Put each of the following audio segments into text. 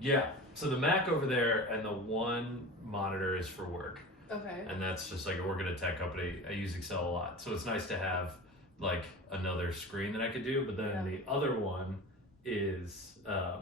Yeah. So the Mac over there and the one monitor is for work. Okay. And that's just like I work at a tech company. I use Excel a lot. So it's nice to have like another screen that I could do. But then the other one is a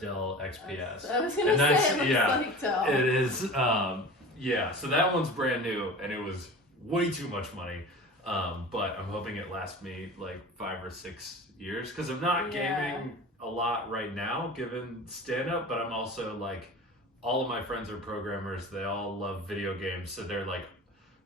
Dell XPS. I was going to say it looks like Dell. It is. Yeah. So that one's brand new and it was way too much money. But I'm hoping it lasts me like 5 or 6 years because I'm not gaming a lot right now given stand up, but I'm also like all of my friends are programmers. They all love video games. So they're like,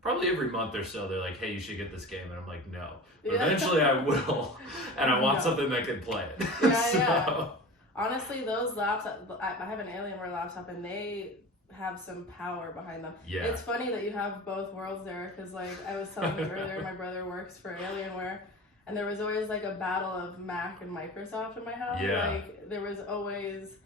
probably every month or so, they're like, hey, you should get this game. And I'm like, no. But eventually I will. And I want something that can play it. Yeah. Honestly, those laptops, I have an Alienware laptop and they have some power behind them. Yeah. It's funny that you have both worlds there because, like, I was telling you earlier, my brother works for Alienware. And there was always like a battle of Mac and Microsoft in my house. Yeah. Like, there was always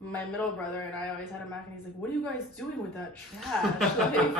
my middle brother and I always had a Mac and he's like, what are you guys doing with that trash? Like,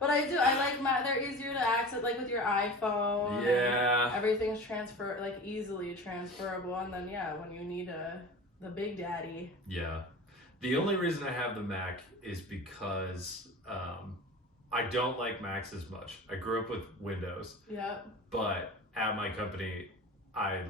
but I like Mac. They're easier to access, like with your iPhone. Yeah. Everything's easily transferable. And then when you need the big daddy. Yeah. The only reason I have the Mac is because I don't like Macs as much. I grew up with Windows. Yeah. But at my company, I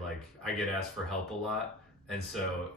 get asked for help a lot, and so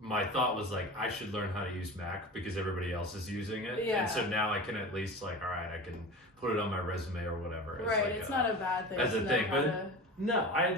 my thought was like I should learn how to use Mac because everybody else is using it, and so now I can at least like, all right, I can put it on my resume or whatever. It's not a bad thing. As a thing, but no, I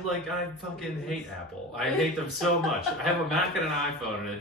fucking hate Apple. I hate them so much. I have a Mac and an iPhone, and it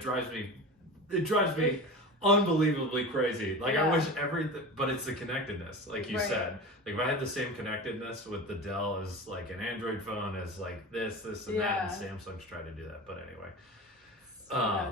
drives me unbelievably crazy. Like I wish everything, but it's the connectedness, like you said. Like if I had the same connectedness with the Dell as like an Android phone, as like this and that, and Samsung's tried to do that. But anyway,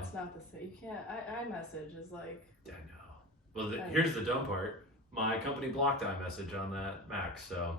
it's not the same. You can't. iMessage is like. I know. Well, here's the dumb part. My company blocked iMessage on that Mac, so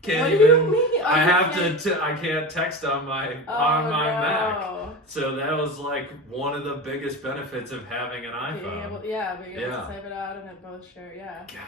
can't even. What do you mean? I have to. I can't text on my Mac. So that was like one of the biggest benefits of having an iPhone. But you're able to type it out and it both share. Yeah. God damn.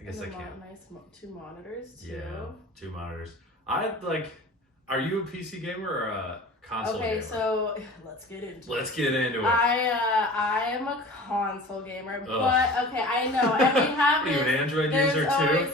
I guess I can't. Nice 2 monitors too. Yeah, 2 monitors. Are you a PC gamer or a console gamer? Okay, so let's get into it. I am a console gamer, but okay, I know. And we have Are you an Android user too?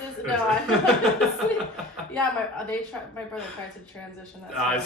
My brother tried to transition that. I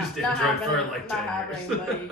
used Android for like 10 years. Buddy.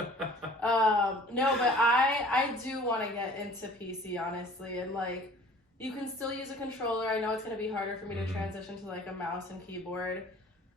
No, but I do want to get into PC, honestly, and like you can still use a controller. I know it's going to be harder for me to transition to like a mouse and keyboard.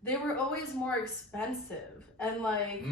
They were always more expensive, and like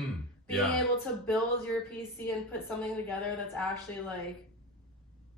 being able to build your PC and put something together that's actually like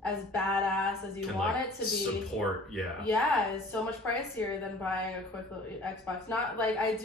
as badass as you want it to be. Support, is so much pricier than buying a quick Xbox. Not like I've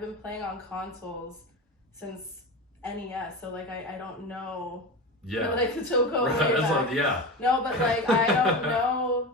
been playing on consoles since NES, so like I don't know. Yeah. Like to go way back. No, but like I don't know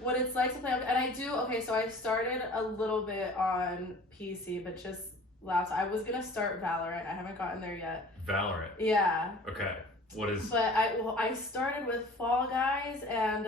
what it's like to play. And I do. Okay, so I started a little bit on PC, but just laptop. I was gonna start Valorant. I haven't gotten there yet. Valorant. Yeah. Okay. What is? But I started with Fall Guys and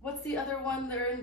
what's the other one? They're in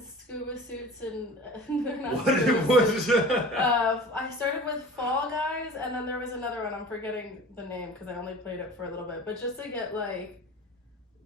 scuba suits and they're not. I started with Fall Guys and then there was another one. I'm forgetting the name because I only played it for a little bit. But just to get like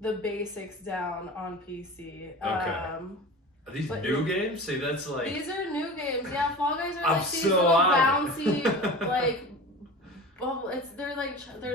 the basics down on PC. Okay. Are these new games? See, that's like. These are new games. Yeah, Fall Guys are like these so little bouncy like. Well, they're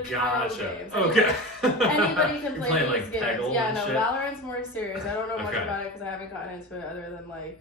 child games. Okay. Anybody can play these like games. Peggle Yeah, and no, shit? Valorant's more serious. I don't know much about it because I haven't gotten into it other than like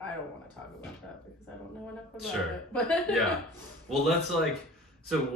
I don't want to talk about that because I don't know enough about it. But yeah. Well, that's like so.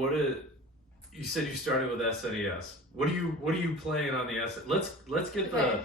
You said you started with SNES. What are you playing on the SNES? Let's get the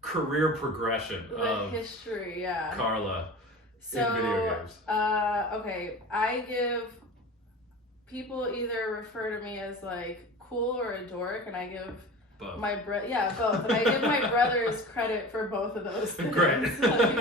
career progression of history. Yeah. Karla in video games. Okay, I give. People either refer to me as like cool or a dork, and I give both. both, and I give my brothers credit for both of those things. Great. Like,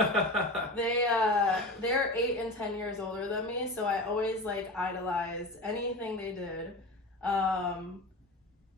they're 8 and 10 years older than me, so I always like idolized anything they did.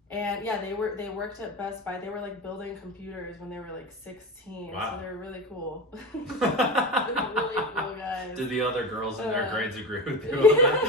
And yeah, they worked at Best Buy. They were like building computers when they were like 16. Wow. So they were really cool. They're really cool guys. Did the other girls in their grades agree with you on that?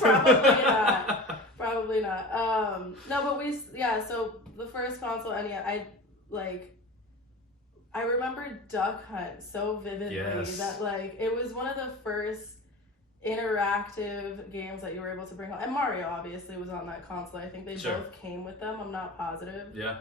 Probably not. so the first console, I remember Duck Hunt so vividly that like it was one of the first interactive games that you were able to bring home. And Mario obviously was on that console. I think they both came with them. I'm not positive. Yeah.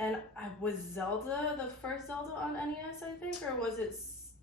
And was Zelda the first Zelda on NES, I think, or was it?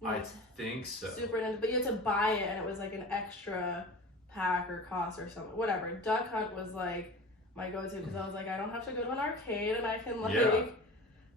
I think so. Super Nintendo, but you had to buy it, and it was like an extra pack or cost or something. Whatever. Duck Hunt was like my go-to because I was like, I don't have to go to an arcade, and I can like. Yeah.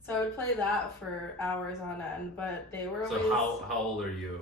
So I would play that for hours on end, but they were always. So how old are you?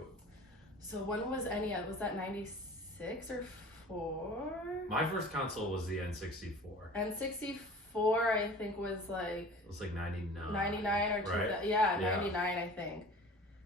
So when was NES? Was that 96 or 4? My first console was the N64. N64, I think, was like. It was like 99. 99 or 2000. Right? Yeah, 99, I think.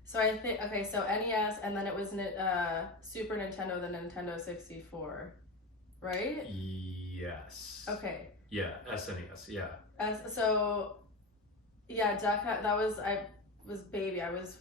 So I think, okay, so NES, and then it was Super Nintendo, the Nintendo 64, right? Yes. Okay. Yeah, SNES, yeah. So, yeah, Duck Hunt, I was baby. I was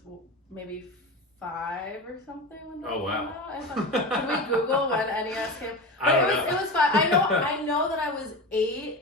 maybe 5 or something when that came out. Can we Google when NES came? I don't know. It was 5. I know that I was 8,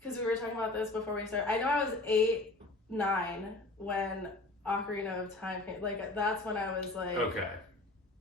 because we were talking about this before we started. I know I was 8, 9 when Ocarina of Time came. Like, that's when I was like, okay,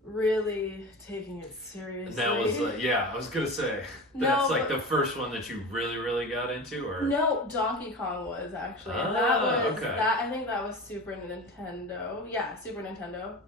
really taking it seriously. That was I was gonna say that's like the first one that you really got into, or no, Donkey Kong was actually. And that was that. I think that was Super Nintendo. Yeah, Super Nintendo.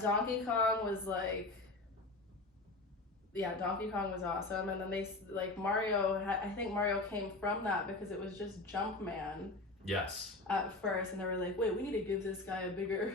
Donkey Kong was like, yeah, Donkey Kong was awesome, and then they like Mario. I think Mario came from that because it was just Jumpman. Yes. At first, and they were like, "Wait, we need to give this guy a bigger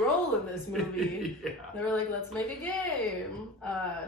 role in this movie." Yeah. They were like, "Let's make a game."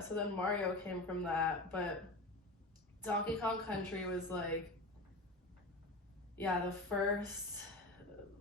So then Mario came from that, but Donkey Kong Country was like, yeah, the first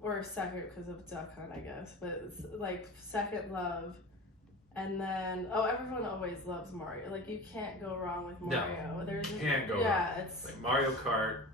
or second because of Duck Hunt, I guess, but it's like second love. And then, everyone always loves Mario. Like, you can't go wrong with Mario. No, you can't go wrong. Yeah, it's like Mario Kart.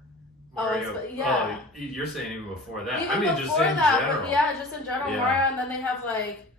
You're saying even before that. Even just in general. But just in general, Mario, and then they have like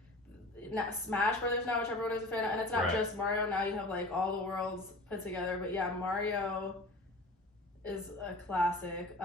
Smash Brothers now, which everyone is a fan of, and it's not just Mario. Now you have like all the worlds put together. But yeah, Mario is a classic.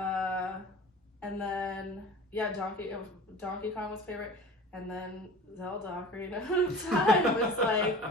And then Donkey Kong was favorite, and then Zelda Ocarina of Time was like,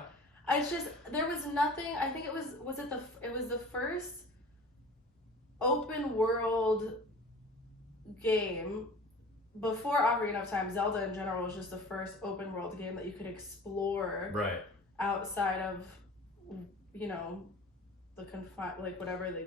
there was nothing. I think it was the first open world game before Ocarina of Time. Zelda in general was just the first open world game that you could explore outside of, the confine, like whatever the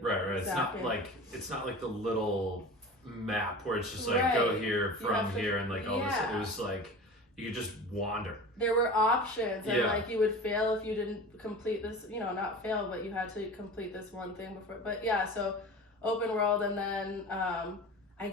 it's not like the little map where it's just like go here from here and like all this. It was like you could just wander. There were options, and like you would fail if you didn't complete this, not fail, but you had to complete this one thing before. But yeah, so open world, and then I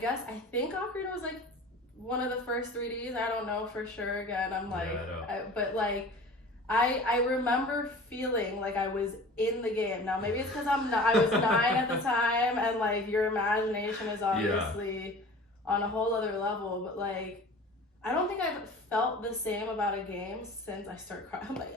think Ocarina was like one of the first 3Ds. I don't know for sure. Again, I'm like, I remember feeling like I was in the game. Now maybe it's because I was 9 at the time, and like your imagination is obviously on a whole other level. But like, I don't think I've felt the same about a game since I started crying. I'm like,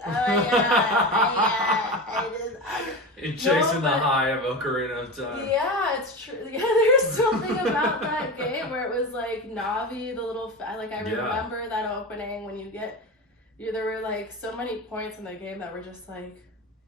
chasing the high of Ocarina of Time. Yeah, it's true. Yeah, there's something about that game where it was like Navi, the little I remember that opening when there were like so many points in the game that were just like,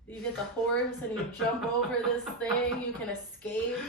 you get the horse and you jump over this thing, you can escape.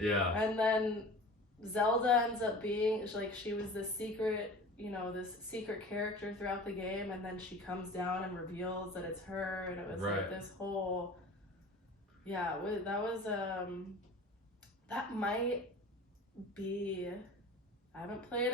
Yeah. And then Zelda ends up being like, she was the secret, this secret character throughout the game, and then she comes down and reveals that it's her, and it was like this whole, that might be, I haven't played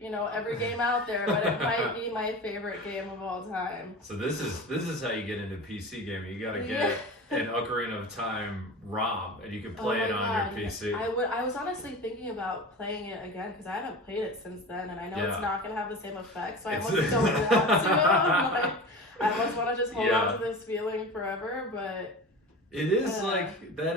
every game out there, but it might be my favorite game of all time. So this is how you get into PC gaming. You gotta get an Ocarina of Time ROM, and you can play it on your PC. I was honestly thinking about playing it again because I haven't played it since then, and I know it's not gonna have the same effect. So I almost don't want to. I almost want to just hold on to this feeling forever, but it is like that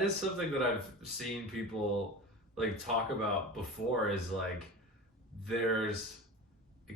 is something that I've seen people like talk about before. Is like, there's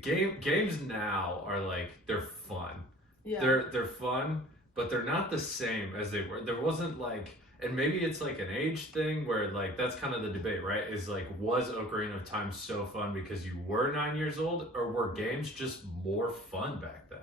games now are like, they're fun. Yeah. They're fun, but they're not the same as they were. There wasn't like, and maybe it's like an age thing where like that's kind of the debate, right? Is like, was Ocarina of Time so fun because you were 9 years old, or were games just more fun back then?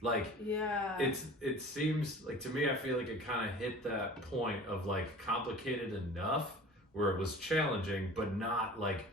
Like, Yeah. it seems like to me, I feel like it kind of hit that point of like complicated enough where it was challenging, but not like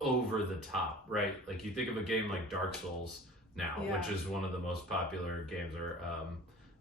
over the top, right? Like you think of a game like Dark Souls now, which is one of the most popular games, or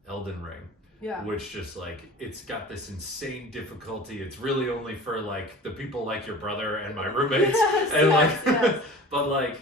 Elden Ring. Yeah. Which just like, it's got this insane difficulty. It's really only for like the people like your brother and my roommates. Yes, and yes, like, yes. but like,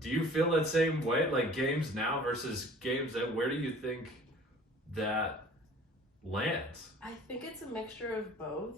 do you feel that same way? Like games now versus games then, where do you think that lands? I think it's a mixture of both.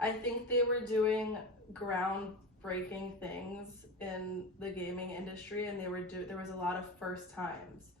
I think they were doing groundbreaking things in the gaming industry, and there was a lot of first times.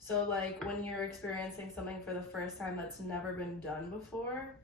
So like when you're experiencing something for the first time that's never been done before,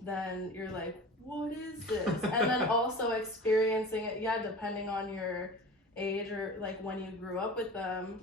then you're like, what is this? And then also experiencing it, depending on your age or like when you grew up with them,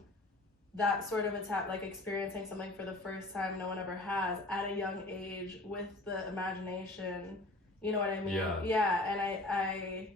that sort of attack, like experiencing something for the first time no one ever has at a young age with the imagination, you know what I mean? Yeah, and I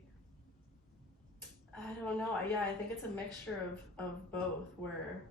don't know. I think it's a mixture of both, where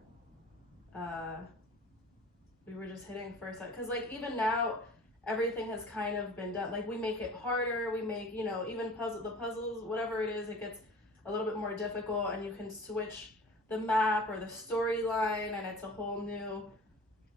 we were just hitting first, because like even now everything has kind of been done, like we make it harder, we make, you know, even the puzzles, whatever it is, it gets a little bit more difficult, and you can switch the map or the storyline, and it's a whole new,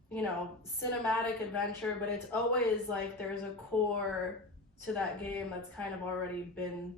you know, cinematic adventure, but it's always like there's a core to that game that's kind of already been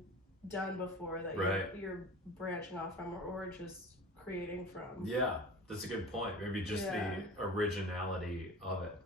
done before, that you're branching off from, or just creating from. Yeah, that's a good point. Maybe just the originality of it,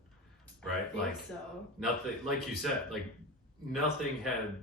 right? I think so. Nothing, like you said, like nothing had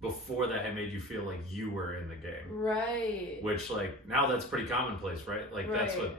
before that had made you feel like you were in the game. Right. Which like now that's pretty commonplace, right? Like that's what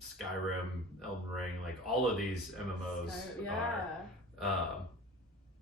Skyrim, Elden Ring, like all of these MMOs are.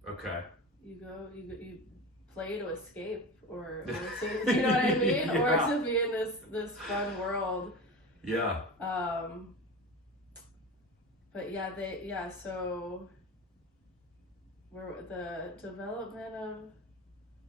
Okay. You play to escape, or to, you know what I mean? Or to be in this fun world. Yeah. But so the development of,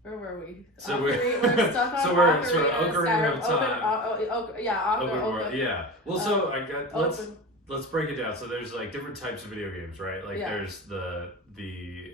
where were we? So we're stuck on Ocarina of Time. Open. Yeah. Well, so let's break it down. So there's like different types of video games, right? Like there's the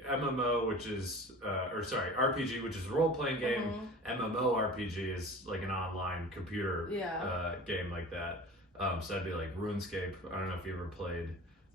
MMO, which is RPG, which is a role playing game. MMORPG is like an online computer game like that. So that'd be like RuneScape. I don't know if you ever played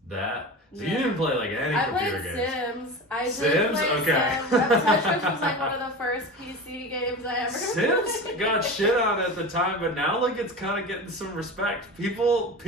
that. So you didn't play like any computer games. I played Sims. Sims? Okay. Sims. Tetris was like one of the first PC games I ever played. Sims got shit on at the time, but now like it's kind of getting some respect. People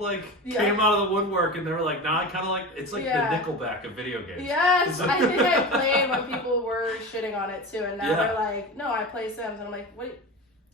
like came out of the woodwork and they were like, nah, I kind of like, it's like the Nickelback of video games. Yes, I think I played when people were shitting on it too, and now they're like, no, I play Sims, and I'm like, wait.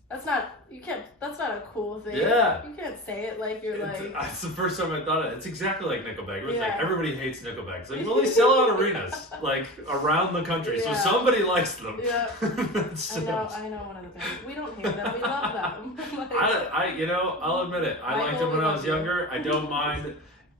That's not a cool thing. Yeah. You can't say it like you're like... It's the first time I thought it. It's exactly like Nickelback. It was like, everybody hates Nickelback. It's like, well, they sell out arenas, like, around the country, so somebody likes them. Yeah. I know one of the things. We don't hate them, we love them. I'll admit it. I liked them when I was younger. I don't mind.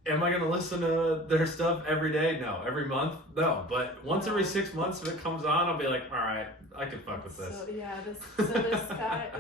Am I going to listen to their stuff every day? No. Every month? No. But once every 6 months, if it comes on, I'll be like, all right, I can fuck with this. This guy,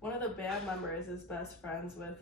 one of the band members is best friends with,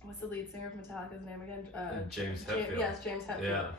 what's the lead singer of Metallica's name again? James Hetfield. Yes, James Hetfield. Yeah.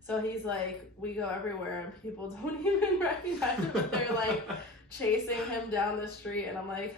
So he's like, we go everywhere and people don't even recognize him, but they're like chasing him down the street, and I'm like,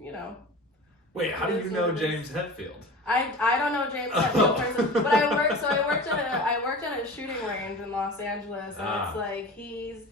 you know. Wait, how do you know James Hetfield? I don't know James Hetfield person, but I worked at a shooting range in Los Angeles, and it's like he's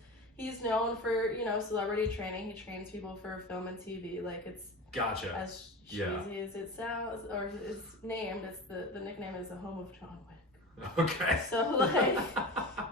known for, you know, celebrity training. He trains people for film and TV. Like, it's as cheesy as it sounds, or it's named. It's the nickname is the home of John Wick. Okay. So like,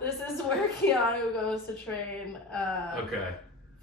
this is where Keanu goes to train.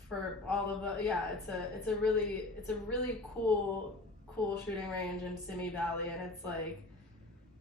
For all of the it's a really cool shooting range in Simi Valley, and it's like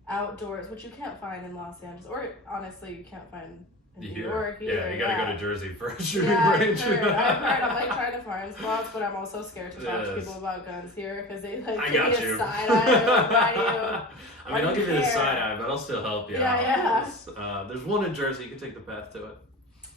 outdoors, which you can't find in Los Angeles, or honestly you can't find in New York either. Yeah, you gotta go to Jersey for a shooting range. I've heard. I'm like trying to find spots, but I'm also scared to talk to people about guns here because they like give me a side eye. I mean, I'll give you the side eye, but I'll still help you out. Yeah. There's one in Jersey. You can take the path to it.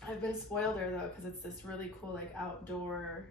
I've been spoiled there though because it's this really cool like outdoor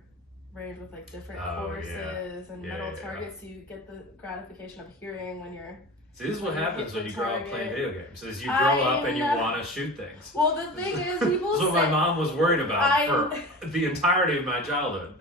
range with like different courses and metal targets. So you get the gratification of hearing when you're. See, this is what happens when you grow up playing video games. Is you grow up and you want to shoot things. Well, the thing is, people That's what my mom was worried about for the entirety of my childhood.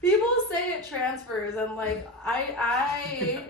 People say it transfers, and like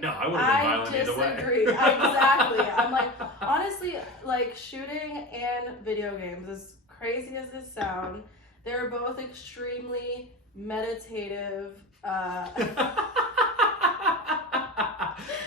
no, I would have been violent either way. Disagree. Exactly. I'm like, honestly, like shooting and video games, as crazy as this sound, they're both extremely meditative.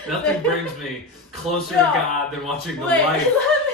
Nothing brings me closer to God than watching the light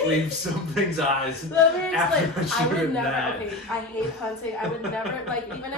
leave something's eyes. Let me explain. I would never. Okay, I hate hunting. I would never like even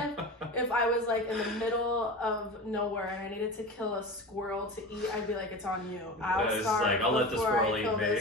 if I was like in the middle of nowhere and I needed to kill a squirrel to eat, I'd be like, it's on you. I'll let the squirrel eat me.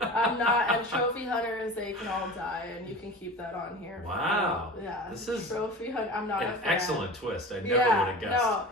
I'm not. And trophy hunters, they can all die, and you can keep that on here. Wow. Yeah. This is trophy hunt. I'm not an a fan. excellent twist. I never would have guessed. No.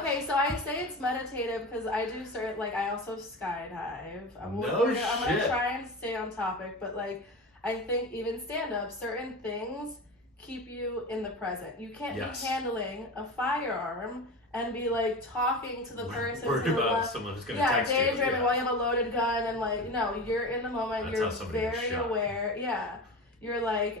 So I say it's meditative because I do I also skydive. I'm gonna try and stay on topic, but like I think even stand-up, certain things keep you in the present. You can't be handling a firearm and be like talking to the person worried about someone who's gonna text you. Daydreaming while you have a loaded gun and like no, you're in the moment. That's you're very aware. Yeah, you're like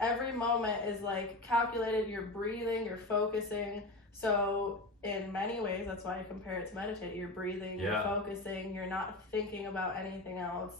every moment is like calculated. You're breathing. You're focusing. So in many ways, that's why I compare it to meditate. You're breathing, you're focusing, you're not thinking about anything else.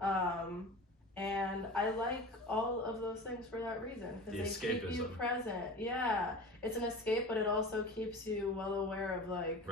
And I like all of those things for that reason. Because they keep you present. Yeah. It's an escape, but it also keeps you well aware of like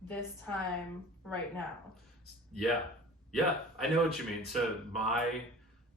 this time right now. Yeah. Yeah. I know what you mean. So I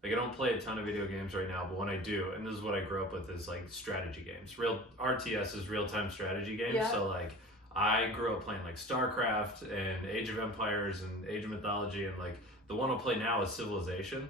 don't play a ton of video games right now, but when I do, and this is what I grew up with, is like strategy games. Real RTS is real-time strategy games. Yeah. So like I grew up playing like StarCraft and Age of Empires and Age of Mythology, and like the one I'll play now is Civilization,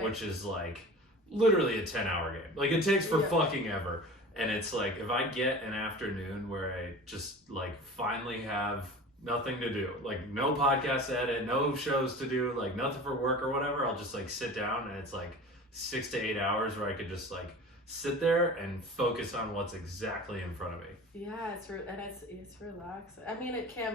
which is like literally a 10-hour game. Like it takes for fucking ever. And it's like if I get an afternoon where I just like finally have nothing to do, like no podcast to edit, no shows to do, like nothing for work or whatever, I'll just like sit down and it's like 6 to 8 hours where I could just like sit there and focus on what's exactly in front of me. Yeah, it's relaxing. I mean, it can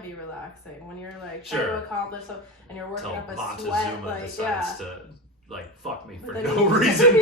be relaxing when you're like trying to accomplish something and you're working up a sweat. Like decides to like fuck me for no reason.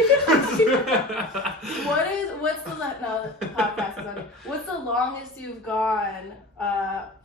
What's the longest you've gone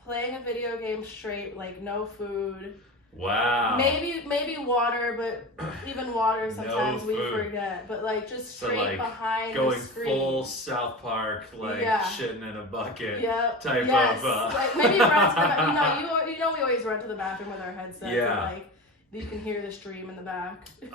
playing a video game straight, like no food? Wow. Maybe water, but even water sometimes we forget. But like just straight behind the screen. Going full South Park, like shitting in a bucket type of. Like maybe run to the bathroom. You know we always run to the bathroom with our headsets. Yeah. And, like you can hear the stream in the back. Yeah.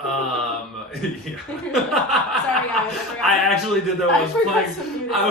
Sorry guys. I actually did that. I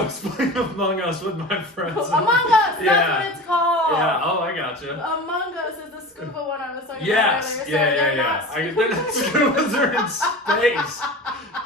was playing Among Us with my friends. Among Us. That's what it's called. Yeah. Oh, I gotcha. Among Us is the scuba one I was talking about earlier. Yeah. Scubas are in space.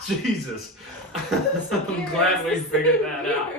Jesus. I'm glad we figured that out.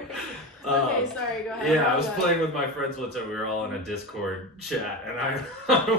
Okay, sorry, go ahead. Yeah, I was playing with my friends once and we were all in a Discord chat and I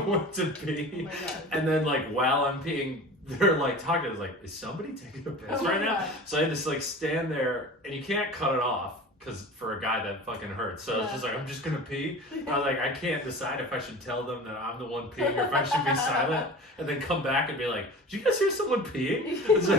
went to pee. And then like while I'm peeing, they're like talking, I was like, is somebody taking a piss right now? So I had to like stand there and you can't cut it off because for a guy that fucking hurts. So it's just like, I'm just gonna pee. I was like, I can't decide if I should tell them that I'm the one peeing or if I should be silent and then come back and be like, did you guys hear someone peeing? Just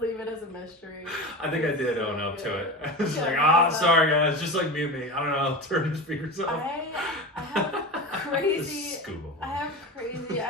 leave it as a mystery. I think I did own up to it. I was like, sorry guys, just like mute me. I don't know, turn the speakers off. I have crazy, I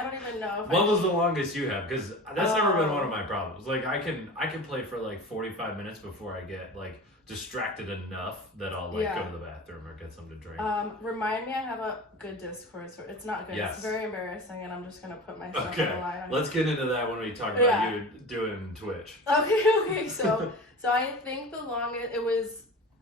don't even know. What was the longest you have? Because that's never been one of my problems. Like I can play for like 45 minutes before I get like distracted enough that I'll like go to the bathroom or get something to drink. Remind me I have a good Discord. It's not good. Yes. It's very embarrassing and I'm just going to put myself on the line. Let's get into that when we talk about you doing Twitch. Okay. So I think the longest, it was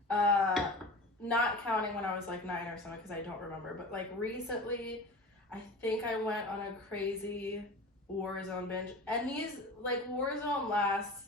not counting when I was like 9 or something because I don't remember. But like recently, I think I went on a crazy Warzone binge. And these, like, Warzone lasts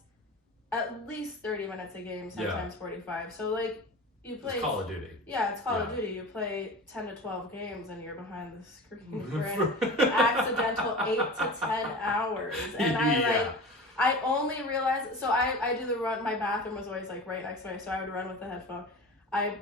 at least 30 minutes a game, sometimes 45. So, like, you play... It's Call of Duty. Yeah, it's Call of Duty. You play 10 to 12 games and you're behind the screen for an accidental 8 to 10 hours. And I only realized... So I do the run... My bathroom was always, like, right next to me, so I would run with the headphone. I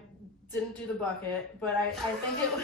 didn't do the bucket, but I think it was...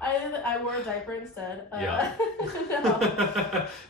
I wore a diaper instead. No.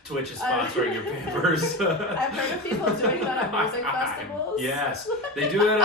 Twitch is sponsoring your Pampers. I've heard of people doing that at music festivals. Yes, they do it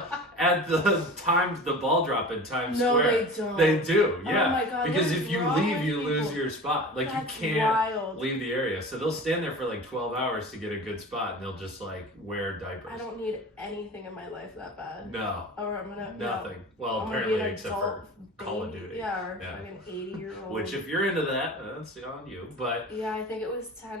at the ball drop in Times Square. No, they don't. They do, yeah. Oh my God, because if you leave, you people? lose your spot. Like, That's you can't wild. leave the area. So they'll stand there for like 12 hours to get a good spot, and they'll just like wear diapers. I don't need anything in my life that bad. No. Or I'm gonna nothing. No. Well, I'm apparently, except for Call of Duty. Yeah, or fucking 80-year-old. Which, if you're into that, that's on you. But yeah, I think it was 10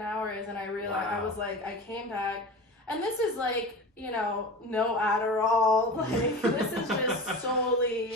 hours, and I realized I was like, I came back, and this is like, you know, no Adderall. Like, this is just solely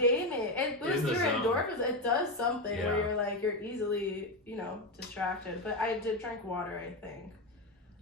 gaming. It boosts your endorphins. It does something where you're like, you're easily, you know, distracted. But I did drink water, I think.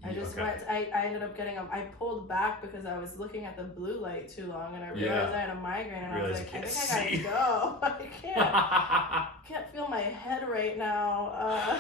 I just went, I ended up getting I pulled back because I was looking at the blue light too long, and I realized I had a migraine, and I was like, I think I gotta go. I can't feel my head right now.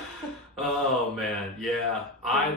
Oh man, yeah. I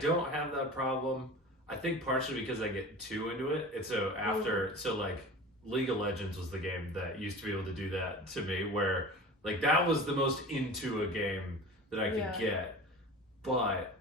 don't have that problem. I think partially because I get too into it. It's so like League of Legends was the game that used to be able to do that to me, where like that was the most into a game that I could get. But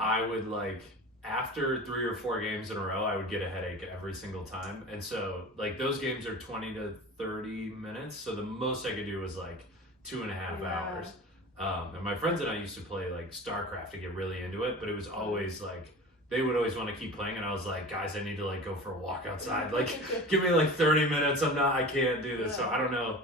I would like, after 3 or 4 games in a row, I would get a headache every single time. And so like those games are 20 to 30 minutes. So the most I could do was like 2.5 hours. And my friends and I used to play like StarCraft to get really into it, but it was always like, they would always want to keep playing, and I was like, guys, I need to like go for a walk outside. Like, give me like 30 minutes. I can't do this. So I don't know.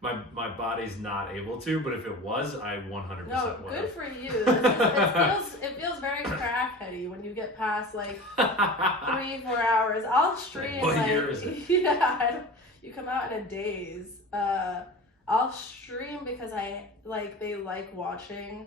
My body's not able to, but if it was, I 100% would. Good for you. It feels very crackheady when you get past like 3-4 hours. I'll stream what year is it? You come out in a daze. I'll stream because they like watching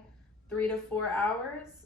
3 to 4 hours.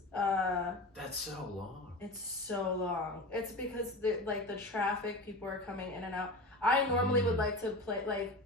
That's so long. It's so long. It's because the traffic, people are coming in and out. I normally would like to play like,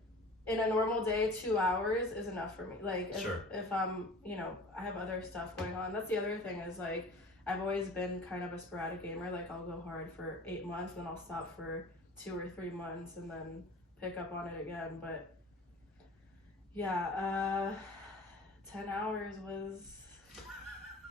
in a normal day, 2 hours is enough for me. Like, if I'm, you know, I have other stuff going on. That's the other thing is, like, I've always been kind of a sporadic gamer. Like, I'll go hard for 8 months, and then I'll stop for 2 or 3 months, and then pick up on it again. But, yeah, 10 hours was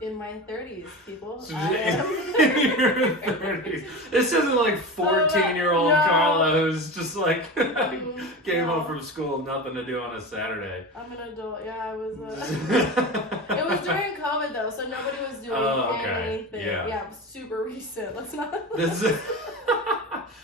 in my 30s, people. In your 30s. This isn't like 14-year-old Karla who's just like came home from school, nothing to do on a Saturday. I'm an adult. Yeah, I was. It was during COVID though, so nobody was doing anything. Yeah, it was super recent. Let's not.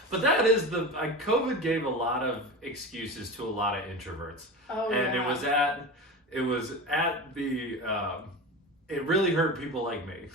But that is COVID gave a lot of excuses to a lot of introverts. It was at the. It really hurt people like me,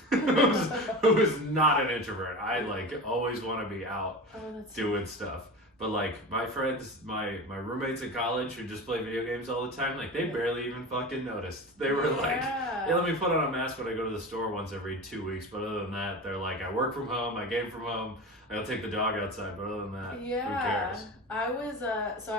who was not an introvert. I like always want to be out doing stuff. But like my friends, my roommates in college who just play video games all the time, like they barely even fucking noticed. They were like, "Hey, let me put on a mask when I go to the store once every 2 weeks." But other than that, they're like, "I work from home, I game from home, I'll take the dog outside." But other than that, who cares? I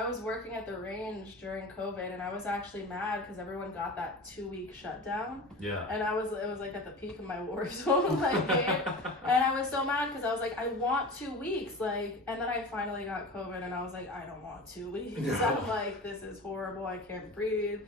was working at the range during COVID, and I was actually mad because everyone got that 2-week shutdown. Yeah. And it was like at the peak of my Warzone game, and I was so mad because I was like, I want 2 weeks, like, and then I finally got COVID, and I was like, I don't want 2 weeks. No. I'm like, this is horrible. I can't breathe.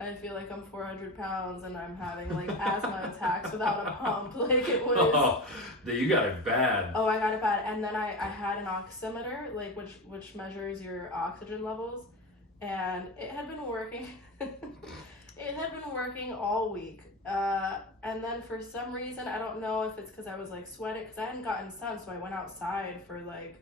I feel like I'm 400 pounds and I'm having like asthma attacks without a pump. Like it was. Oh, you got it bad. Oh, I got it bad. And then I had an oximeter, like which measures your oxygen levels, and it had been working. It had been working all week. And then for some reason, I don't know if it's because I was like sweating, because I hadn't gotten sun, so I went outside for like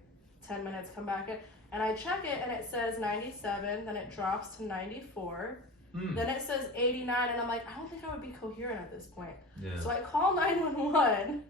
10 minutes, come back in, and I check it and it says 97, then it drops to 94. Then it says 89, and I'm like, I don't think I would be coherent at this point. Yeah. So I call 911.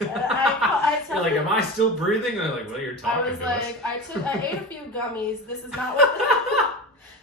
And I tell you're like, am I still breathing? And they're like, well, you're talking to us. I ate a few gummies. This is not what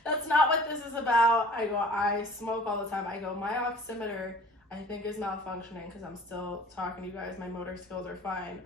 That's not what this is about. I smoke all the time. I go, my oximeter, I think, is malfunctioning because I'm still talking to you guys. My motor skills are fine.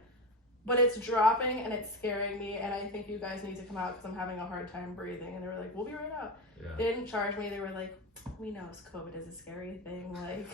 But it's dropping and it's scaring me, and I think you guys need to come out because I'm having a hard time breathing. And they were like, we'll be right out. Yeah. They didn't charge me. They were like, we know COVID is a scary thing. Like,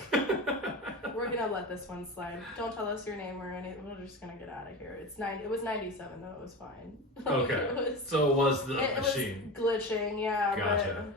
we're going to let this one slide. Don't tell us your name or anything. We're just going to get out of here. It was 97, though. It was fine. Okay. So it was the machine. It was glitching, yeah. Gotcha. But,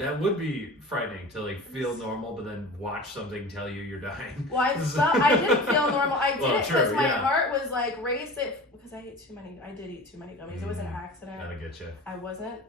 that would be frightening to like feel normal, but then watch something tell you you're dying. Well, I didn't feel normal. I did it because my yeah. heart was like racing because I did eat too many gummies. It was an accident. That'll get you. I wasn't,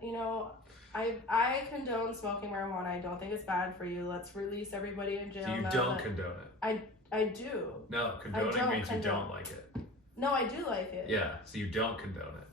I condone smoking marijuana. I don't think it's bad for you. Let's release everybody in jail. So you don't condone it? I do. No, condoning means you don't like it. No, I do like it. Yeah, so you don't condone it.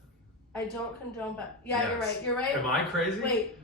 I don't condone, but yeah, Yes. You're right. Am I crazy? Wait.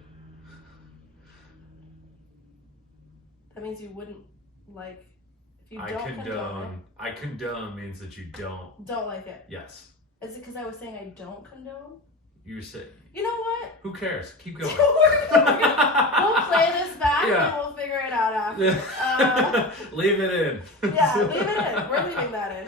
That means you wouldn't like if you don't condone it. I condone means that you don't like it. Yes. Is it because I was saying I don't condone? You said. You know what? Who cares? Keep going. We'll play this back Yeah. and we'll figure it out after. Leave it in. Yeah, leave it in. We're leaving that in.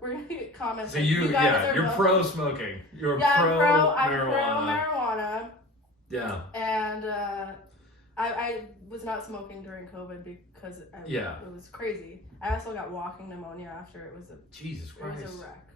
We're gonna get comments. So you're pro smoking. You're pro marijuana. I'm pro marijuana. Yeah. And I was not smoking during COVID because it was crazy. I also got walking pneumonia after it was Jesus Christ. It was a wreck.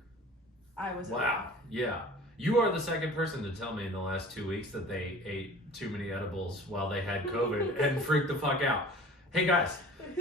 I was wow. Yeah. You are the second person to tell me in the last 2 weeks that they ate too many edibles while they had COVID and freaked the fuck out. Hey guys,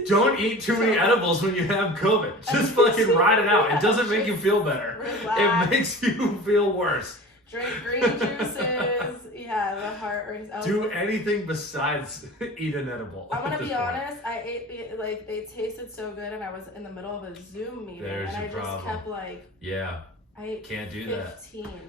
don't eat too many edibles when you have COVID. Just fucking ride it out. It doesn't make you feel better. Relax. It makes you feel worse. Drink green juices. Yeah, the heart rings. Do anything besides eat an edible. I'm gonna be honest. I ate they tasted so good, and I was in the middle of a Zoom meeting, There's and I your just problem. kept Yeah. I ate Can't do 15. that.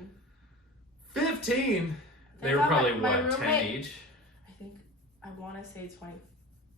15? They were got probably my what, 10 roommate- each? I want to say 20.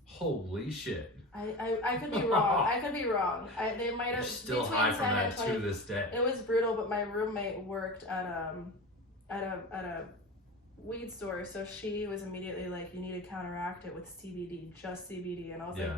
Holy shit. I could be wrong. I could be wrong. They might You're have still between high from 10 and that 20. to this day. It was brutal, but my roommate worked at a weed store, so she was immediately like, "You need to counteract it with CBD, just CBD," and I was like,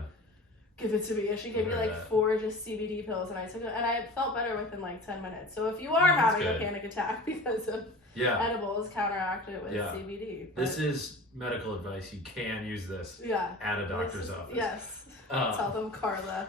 "Give it to me." And she gave me like 4 just CBD pills, and I took it, and I felt better within like 10 minutes. So if you are having a panic attack because of edibles, counteract it with CBD. But this is medical advice. You can use this at a doctor's office. Yes. Tell them Karla.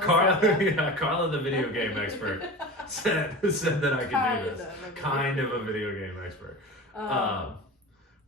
Karla, the video game expert, said that I could do this. Kind of a video game expert.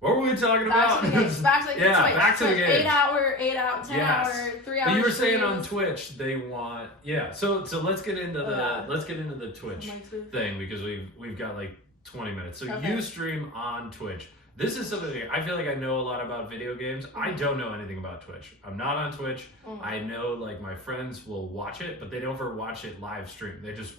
What were we talking about? Back to the game. 10 yes. hour, 3 hours. But you were saying on Twitch they want So let's get into the Twitch thing because we've got like 20 minutes. So you stream on Twitch. This is something I feel like I know a lot about video games. I don't know anything about Twitch. I'm not on Twitch. I know like my friends will watch it, but they don't ever watch it live stream. They just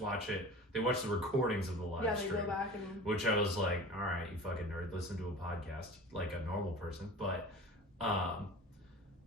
watch it. They watch the recordings of the live stream. Go back and... Which I was like, all right, you fucking nerd, listen to a podcast like a normal person. But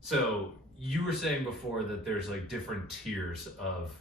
so you were saying before that there's like different tiers of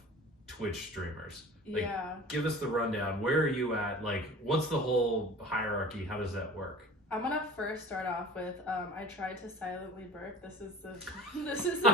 Twitch streamers. Like, give us the rundown. Where are you at? Like, what's the whole hierarchy? How does that work? I'm gonna first start off with I tried to silently burp. This is the and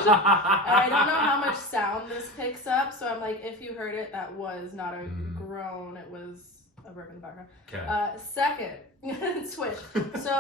I don't know how much sound this picks up, so I'm like, if you heard it, that was not a groan, it was a burp in the background. Okay. Second, Twitch. So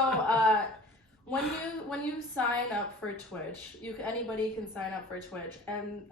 when you sign up for Twitch, anybody can sign up for Twitch, and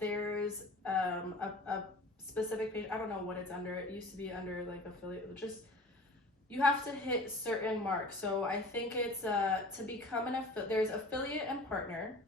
there's a specific page. I don't know what it's under. It used to be under like affiliate. Just you have to hit certain marks. So I think it's to become an affiliate. There's affiliate and partner.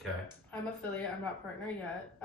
Okay. I'm affiliate. I'm not partner yet.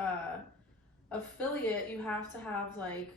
Affiliate, you have to have like,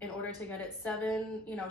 in order to get it,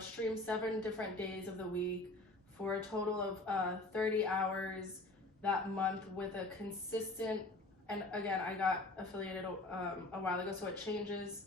stream 7 different days of the week for a total of 30 hours that month with a consistent. And again, I got affiliated a while ago, so it changes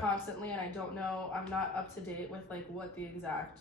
constantly, and I don't know. I'm not up to date with like what the exact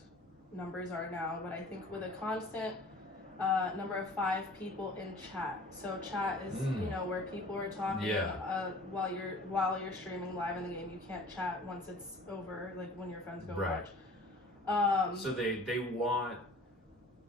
numbers are now, but I think with a constant number of 5 people in chat. So chat is where people are talking while you're streaming live in the game. You can't chat once it's over, like when your friends go watch. So they want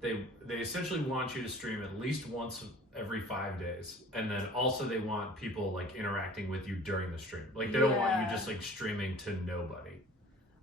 they essentially want you to stream at least once every 5 days, and then also they want people like interacting with you during the stream. Like they don't want you just like streaming to nobody.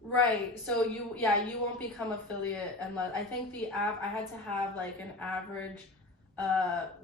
Right. So you won't become affiliate unless I think I had to have like an average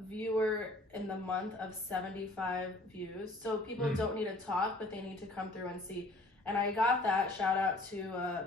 viewer in the month of 75 views. So people don't need to talk, but they need to come through and see. And I got that. Shout out to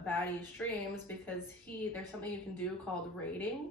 Baddie Streams, because there's something you can do called rating.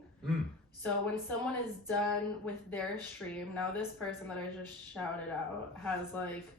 So when someone is done with their stream, now this person that I just shouted out has like,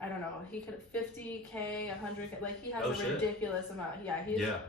I don't know, he could 50K, 100K, like he has a ridiculous amount. Yeah,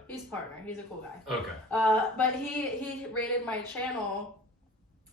he's partner. He's a cool guy. Okay. But he rated my channel,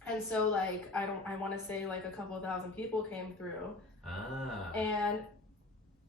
and so like I want to say like a couple thousand people came through. And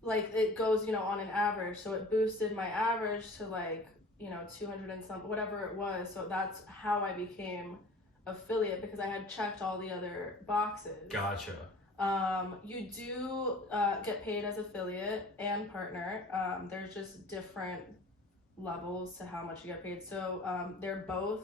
like it goes, on an average, so it boosted my average to like 200 and some, whatever it was. So that's how I became affiliate, because I had checked all the other boxes. Gotcha. You do get paid as affiliate and partner. There's just different levels to how much you get paid. So they're both,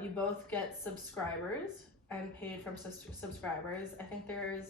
you both get subscribers and paid from subscribers. I think there's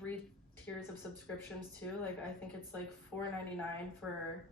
3 tiers of subscriptions too. Like I think it's like $4.99 for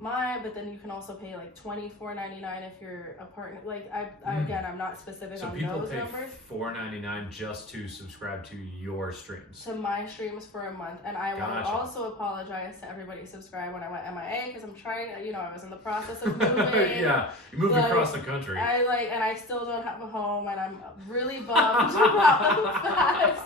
but then you can also pay like $24.99 if you're a partner. Like again, I'm not specific on those numbers. So people pay $4.99 just to subscribe to your streams. To my streams for a month, and I want to also apologize to everybody who subscribed when I went MIA, because I'm trying. I was in the process of moving. Yeah, you moved across the country. And I still don't have a home, and I'm really bummed about the fact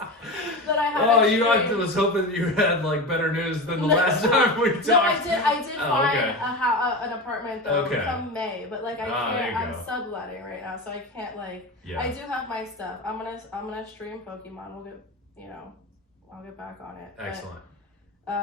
that I haven't. I was hoping you had like better news than the last time we talked. No, I did find an apartment though come May, but like I can't. I'm subletting right now, so I can't like. Yeah. I do have my stuff. I'm gonna stream Pokemon. We'll get I'll get back on it. Excellent. But,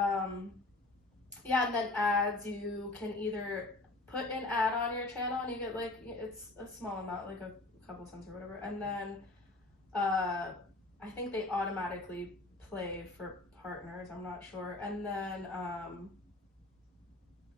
and then ads, you can either put an ad on your channel and you get like, it's a small amount, like a couple cents or whatever, and then I think they automatically play for partners. I'm not sure. And then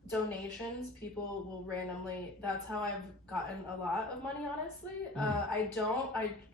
donations, people will randomly, that's how I've gotten a lot of money, honestly. I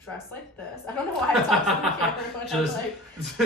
dress like this. I don't know why I talk to the camera when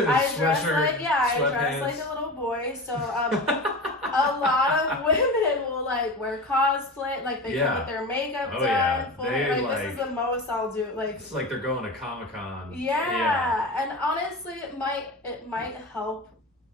I dress like a little boy. So a lot of women will like wear cosplay, like they come with their makeup done. This is the most I'll do. Like it's like they're going to Comic-Con. Yeah, and honestly, it might help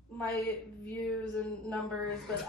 my views and numbers, but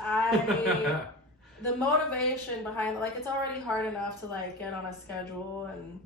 the motivation behind it's already hard enough to like get on a schedule and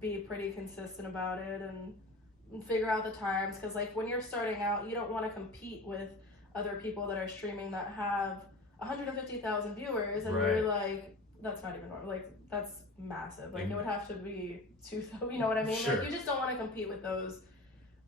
be pretty consistent about it and figure out the times, because like when you're starting out, you don't want to compete with other people that are streaming that have 150,000 viewers, and you're like, that's not even normal. Like that's massive. Like it would have to be 2,000. You know what I mean? Sure. Like you just don't want to compete with those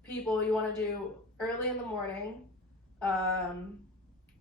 people. You want to do early in the morning.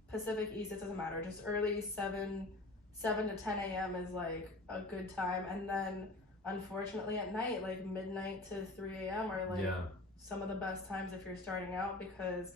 Pacific, East, it doesn't matter, just early 7 to 10 a.m. is like a good time, and then unfortunately at night, like midnight to 3 a.m. are like some of the best times if you're starting out, because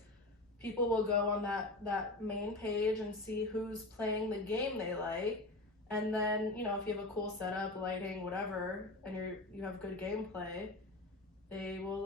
people will go on that main page and see who's playing the game they like, and then if you have a cool setup, lighting, whatever, and you have good gameplay, they will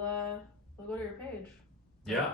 they'll go to your page. Yeah.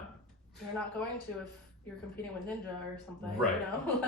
You're not going to if you're competing with Ninja or something. Right.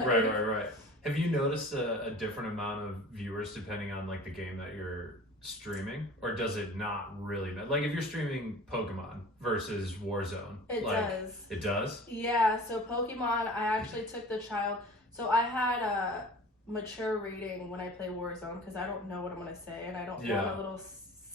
Right. Have you noticed a different amount of viewers depending on like the game that you're streaming, or does it not really matter? Like if you're streaming Pokemon versus Warzone, does. It does? Yeah. So Pokemon, I actually took the child. So I had a mature rating when I play Warzone, because I don't know what I'm gonna say, and I don't want a little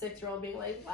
6-year-old being like,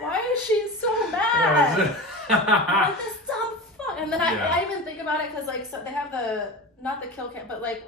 why is she so mad? Like this dumb fuck. And then I even think about it, because like so they have not the kill cam, but like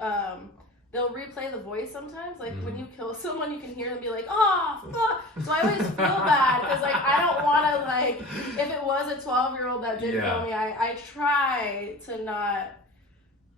they'll replay the voice sometimes. Like when you kill someone, you can hear them be like, oh fuck. So I always feel bad, because like I don't want to, like, if it was a 12-year-old that did kill me, I try to not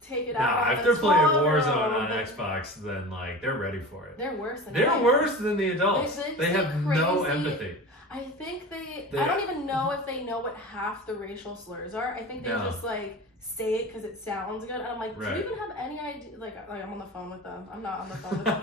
take it out. If they're playing Warzone on Xbox, then like they're ready for it. They're worse than the adults. They have no empathy. I think I don't even know if they know what half the racial slurs are. I think they just like say it because it sounds good. And I'm like, do you even have any idea? Like I'm on the phone with them. I'm not on the phone with them.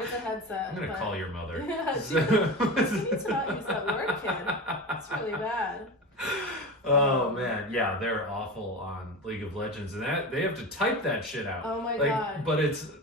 It's a headset. I'm gonna call your mother. Yeah, you need to not use that word, kid. It's really bad. Oh man, yeah, they're awful on League of Legends, and that they have to type that shit out. Oh my god! But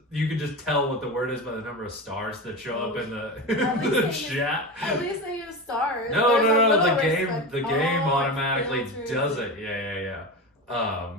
you can just tell what the word is by the number of stars that show up in the chat. At least they use stars. No. The game automatically does it. Yeah.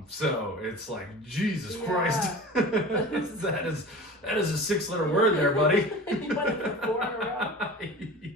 So it's like Jesus Christ. that is a 6-letter word there, buddy. You went for 4 in a row.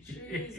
Jesus.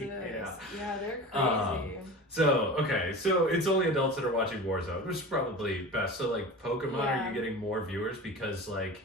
Yeah, they're crazy. So it's only adults that are watching Warzone, which is probably best. So like Pokemon, are you getting more viewers because like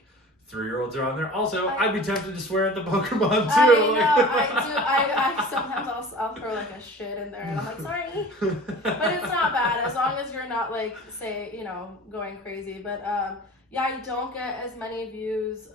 3-year-olds are on there? Also, I'd be tempted to swear at the Pokemon too. I do. Sometimes I'll throw like a shit in there, and I'm like, sorry, but it's not bad as long as you're not like going crazy. But I don't get as many views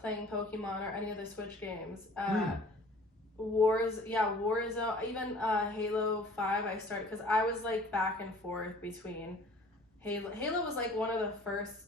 playing Pokemon or any of the Switch games. Warzone, even Halo 5 I started because I was like back and forth between Halo was like one of the first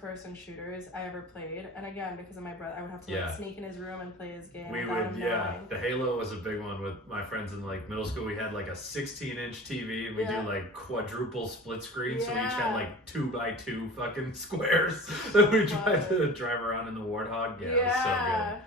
person shooters I ever played, and again because of my brother I would have to like sneak in his room and play his game. The Halo was a big one with my friends in like middle school. We had like a 16-inch TV and we do like quadruple split screen, so we each had like 2x2 fucking squares that we tried to drive around in the Warthog. It was so good.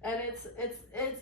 And it's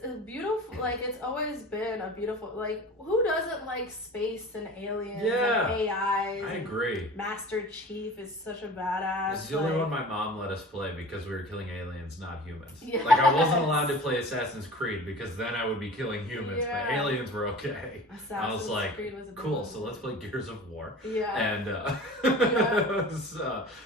a beautiful, like it's always been a beautiful, like who doesn't like space and aliens and AIs? I agree. Master Chief is such a badass. It's the only one my mom let us play because we were killing aliens, not humans. Yes. Like I wasn't allowed to play Assassin's Creed because then I would be killing humans, but aliens were okay. I was like, cool, so let's play Gears of War. Yeah. And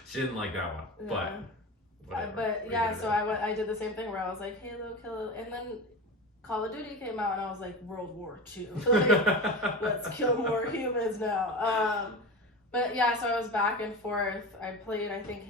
she didn't like that one, but. So I did the same thing where I was like Halo, kill, and then Call of Duty came out and I was like World War II, like, let's kill more humans now. So I was back and forth. I played I think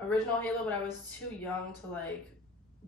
original Halo, but I was too young to like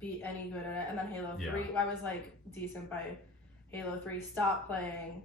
be any good at it. And then Halo 3, I was like decent by Halo 3. Stopped playing.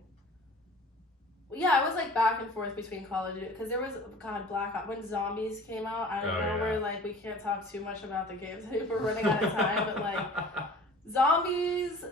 I was like back and forth between Call of Duty because there was Black Ops when Zombies came out. I know we're like we can't talk too much about the games. We're running out of time, but like Zombies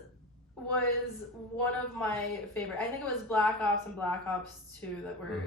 was one of my favorite. I think it was Black Ops and Black Ops 2 that were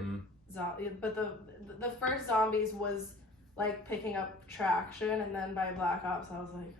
zombies, but the first Zombies was like picking up traction, and then by Black Ops I was like,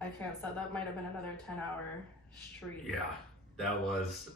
I can't stop. That might have been another 10-hour streak. Yeah, that was.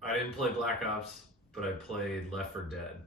I didn't play Black Ops, but I played Left 4 Dead.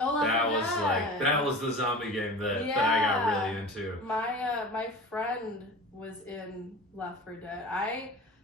Oh, that was the zombie game that I got really into. My friend was in Left 4 Dead.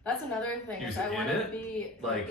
That's another thing. I want to be like.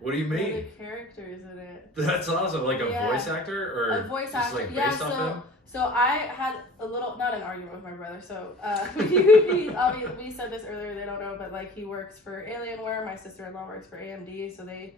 What do you mean? The characters in it. That's awesome. Like a voice actor or a voice actor. Like based off them? So I had not an argument with my brother. So we said this earlier. They don't know, but like he works for Alienware. My sister-in-law works for AMD, so they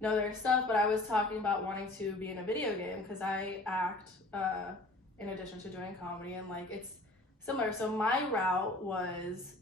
know their stuff. But I was talking about wanting to be in a video game because I act in addition to doing comedy, and like it's similar. So my route was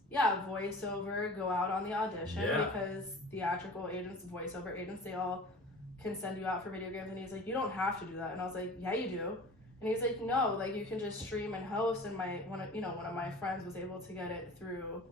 voiceover, go out on the audition because theatrical agents, voiceover agents, they all can send you out for video games. And he's like, you don't have to do that. And I was like, yeah, you do. And he's like, no, like you can just stream and host. And one of my friends was able to get it through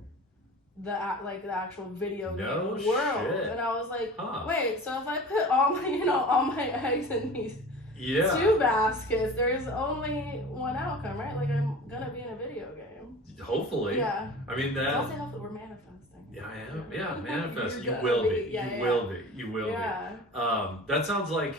the actual video game world. Shit. And I was like, wait, so if I put all my eggs in these two baskets, there's only one outcome, right? Like I'm gonna be in a video game. Hopefully. Yeah. I mean that. I'll say hopefully we're manifesting. Yeah, I am. Yeah, manifest. You will be. You will be. You will be. That sounds like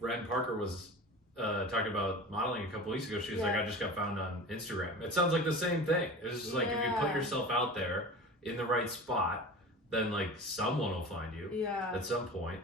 Ren Parker was talking about modeling a couple weeks ago. She was like, I just got found on Instagram. It sounds like the same thing. It's just like if you put yourself out there in the right spot, then like someone will find you at some point.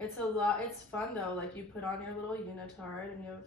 It's a lot. It's fun though. Like you put on your little unitard and you have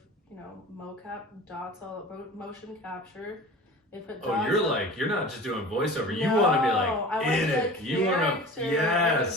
mocap dots, all motion capture. They put dots you're not just doing voiceover. You want to be like in it. You want to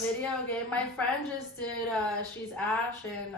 video game. My friend just did. She's Ash and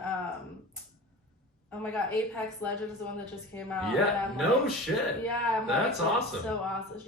oh my god, Apex Legends is the one that just came out. Yeah, no shit. Yeah, that's awesome. So awesome.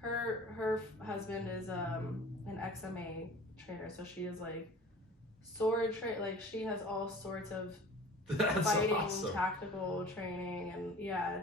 Her husband is an XMA trainer, so she is like sword like she has all sorts of That's fighting, awesome. tactical training, and yeah,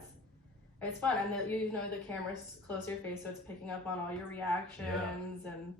it's fun. And that the camera's close to your face, so it's picking up on all your reactions, and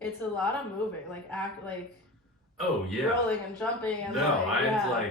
it's a lot of moving, like Oh yeah. rolling and jumping and no, I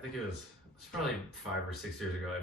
think it was probably 5 or 6 years ago.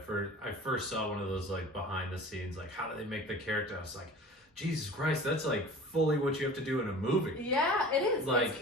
I first saw one of those like behind the scenes, like how do they make the character? I was like, Jesus Christ, that's like fully what you have to do in a movie. Yeah, it is. Like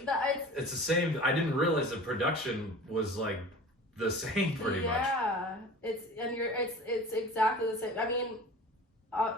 it's the same. I didn't realize the production was like the same pretty much. Yeah, it's exactly the same. I mean, I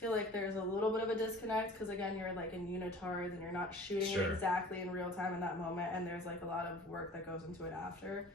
feel like there's a little bit of a disconnect because again, you're like in unitards and you're not shooting it exactly in real time in that moment, and there's like a lot of work that goes into it after.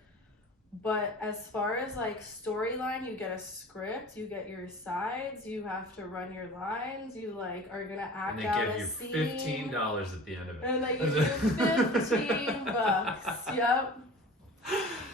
But as far as like storyline, you get a script, you get your sides, you have to run your lines, you like are gonna act out a scene. And they give you $15 at the end of it. And they give you $15. Yep.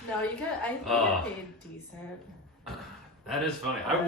No, you get. I think you get paid decent. That is funny. I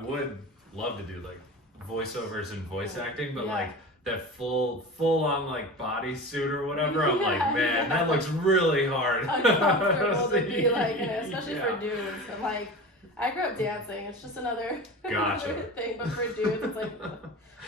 would love to do like voiceovers and voice acting, but like that full on like bodysuit or whatever. I'm like, man, that looks really hard. Uncomfortable to be like in it, especially for dudes. I'm like, I grew up dancing. It's just another thing, but for dudes, it's like,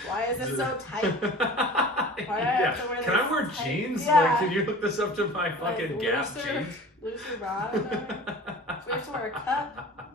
why is it so tight? Why do I have to wear this? Can I wear jeans? Yeah. Like, can you hook this up to my fucking Gap jeans? Looser rod. Do we have to wear a cup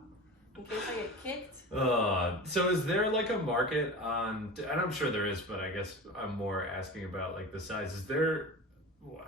in case I get kicked? So is there like a market on, and I'm sure there is, but I guess I'm more asking about like the size.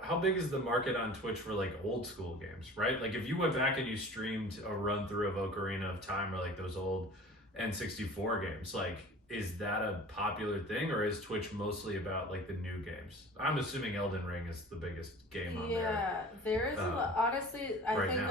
How big is the market on Twitch for like old school games, right? Like if you went back and you streamed a run through of Ocarina of Time or like those old N64 games, like is that a popular thing, or is Twitch mostly about like the new games? I'm assuming Elden Ring is the biggest game on there. Yeah, there is a lot. Honestly, I think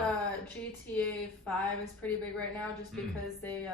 GTA 5 is pretty big right now, just because they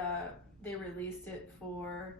released it for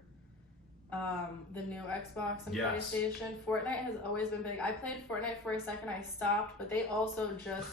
the new Xbox and PlayStation. Fortnite has always been big. I played Fortnite for a second, I stopped, but they also just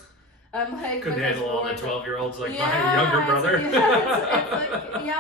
couldn't handle all the 12-year-olds like my younger brother. It's like,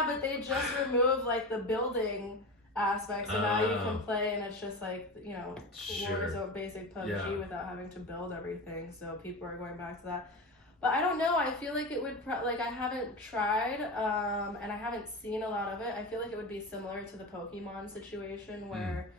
but they just removed like the building aspect, so now you can play and it's just like, Warzone basic PUBG without having to build everything. So people are going back to that. But I don't know. I feel like it would I haven't tried and I haven't seen a lot of it. I feel like it would be similar to the Pokemon situation where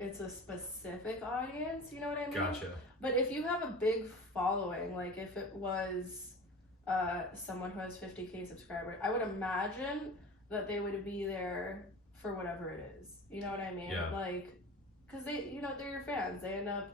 it's a specific audience, you know what I mean? Gotcha. But if you have a big following, like if it was someone who has 50K subscribers, I would imagine that they would be there for whatever it is. You know what I mean? Yeah. Like, because they, they're your fans. They end up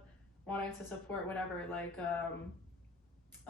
wanting to support whatever. Like, a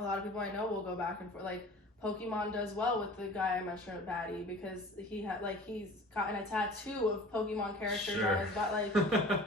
lot of people I know will go back and forth. Like, Pokemon does well with the guy I mentioned at Batty because he's gotten a tattoo of Pokemon characters on his butt. Like,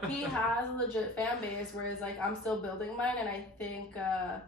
he has a legit fan base, whereas like I'm still building mine, and I think I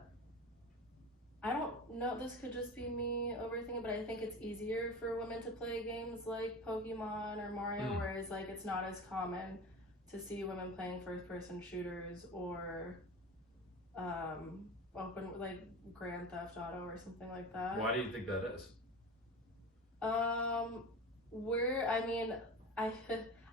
don't know, this could just be me overthinking, but I think it's easier for women to play games like Pokemon or Mario, whereas like it's not as common to see women playing first-person shooters or open like Grand Theft Auto or something like that. Why do you think that is?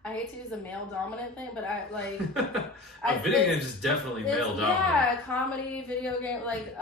I hate to use a male dominant thing, but I like video games is definitely male dominant. Yeah, comedy, video game, like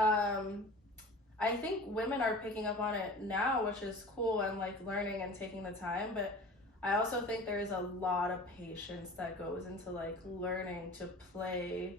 I think women are picking up on it now, which is cool, and like learning and taking the time, but I also think there is a lot of patience that goes into like learning to play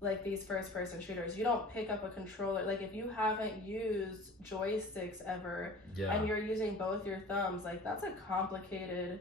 like these first person shooters. You don't pick up a controller, like if you haven't used joysticks ever and you're using both your thumbs, like that's a complicated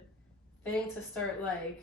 thing to start with.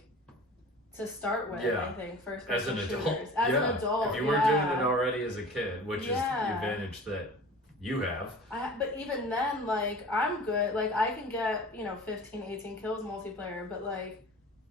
I think first person shooters as an adult. If you weren't doing it already as a kid, which is the advantage that you have. But even then, like I'm good, like I can get 15-18 kills multiplayer, but like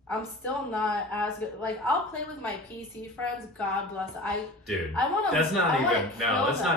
I'm still not as good. Like I'll play with my PC friends. God bless. I want to. That's not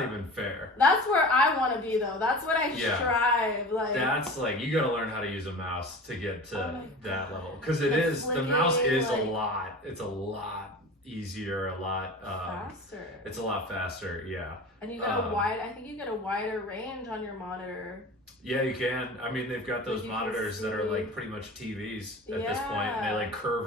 even fair. That's where I want to be though. That's what I strive. Like that's like you got to learn how to use a mouse to get to that level, because the mouse is a lot. It's a lot easier, a lot faster. It's a lot faster. Yeah. And you got I think you get a wider range on your monitor. Yeah, you can. I mean, they've got those monitors that are like pretty much TVs at this point, and they like curve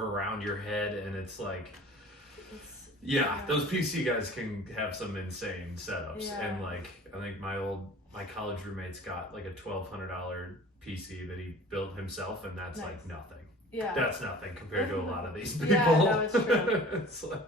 around your head, and it's like Yeah, those PC guys can have some insane setups, Yeah. and like I think my college roommate's got like a $1,200 PC that he built himself, and that's Nice. like nothing. Yeah. That's nothing compared to a lot of these people. Yeah, no, it's true. It's like,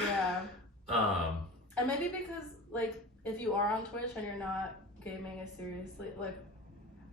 yeah. And maybe because like if you are on Twitch and you're not gaming as seriously, like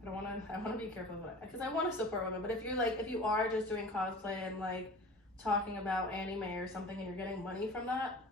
I want to be careful because I want to support women, but if you are just doing cosplay and like talking about anime or something and you're getting money from that,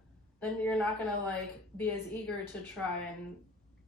then you're not gonna like be as eager to try and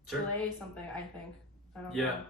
play something, I think. I don't know.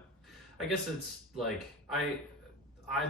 I guess it's like I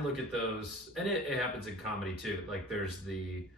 look at those, and it happens in comedy too. Like there's the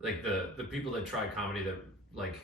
like the people that try comedy that like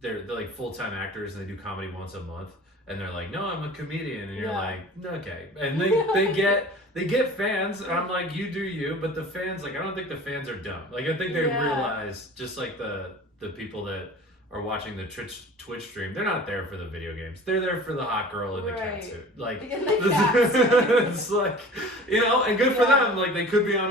they're like full-time actors and they do comedy once a month, and they're like, no, I'm a comedian, and you're like, okay, and they get fans, and I'm like, you do you, but the fans, like, I don't think the fans are dumb. Like I think they realize, just like the people that are watching the Twitch stream, they're not there for the video games. They're there for the hot girl in the cat suit. Like, it's like, you know, and good for them. Like, they could be on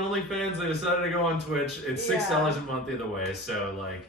OnlyFans. They decided to go on Twitch. It's $6 a month either way. So, like,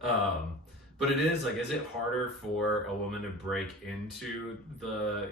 but it is, like, is it harder for a woman to break into the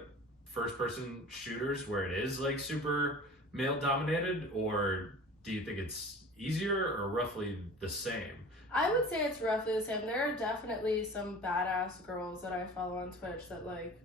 first-person shooters where it is, like, super male-dominated? Or do you think it's easier or roughly the same? I would say it's roughly the same. There are definitely some badass girls that I follow on Twitch that like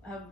have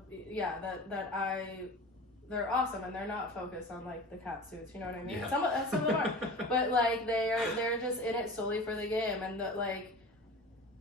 they're awesome and they're not focused on like the cat suits, you know what I mean? Some of them are, but like they're just in it solely for the game, and that like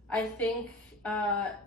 I think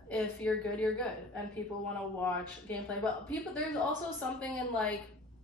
if you're good, and people want to watch gameplay. But there's also something in like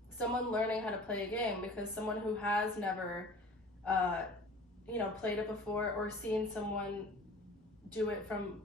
someone learning how to play a game, because someone who has never played it before or seen someone do it from,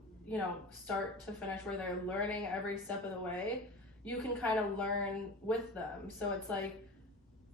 start to finish, where they're learning every step of the way, you can kind of learn with them. So it's like,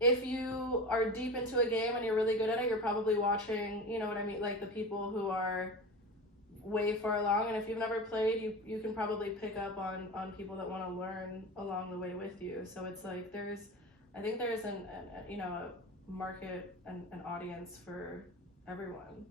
if you are deep into a game and you're really good at it, you're probably watching, you know what I mean, like the people who are way far along. And if you've never played, you can probably pick up on people that want to learn along the way with you. So it's like, I think there's a market and an audience for everyone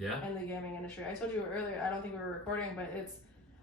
in the gaming industry. I told you earlier, I don't think we were recording, but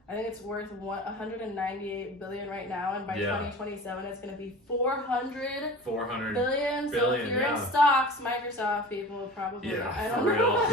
I think it's worth $198 billion right now, and by 2027 it's going to be 400 billion. So if you're in stocks, Microsoft people probably, I don't know.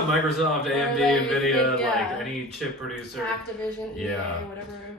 Microsoft, AMD, like, Nvidia, like any chip producer, Activision, EA, whatever.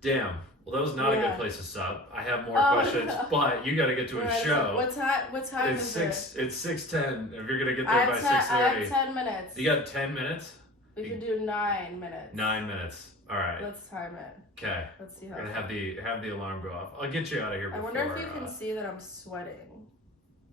Damn. Well, that was not a good place to stop. I have more questions, but you got to get to a show. So what time is it? It's 6:10. If you're gonna get there by 6:30, I have 10 minutes. You got 10 minutes? We can do 9 minutes. 9 minutes. All right. Let's time it. Okay. Let's see how. We're gonna have the alarm go off. I'll get you out of here before. I wonder if you can see that I'm sweating.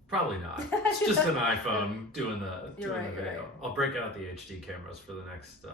Probably not. It's just an iPhone doing the video. Right. I'll break out the HD cameras for the next.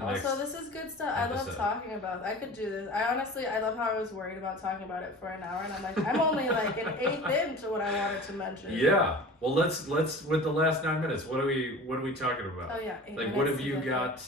Also, this is good stuff. I love talking about. I could do this. I love how I was worried about talking about it for an hour, and I'm like, I'm only like an eighth into what I wanted to mention. Yeah. Well, let's with the last 9 minutes. What are we talking about? Oh yeah. Like, what have you got?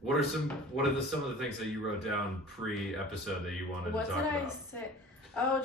What are some of the things that you wrote down pre-episode that you wanted to talk about? What did I say? Oh,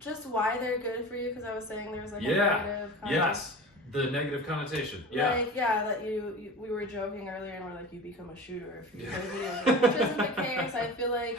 just why they're good for you, because I was saying there was like a negative connotation. Yes. The negative connotation. Yeah. Like, that we were joking earlier, and we're like, you become a shooter if you play video games, which isn't the case. I feel like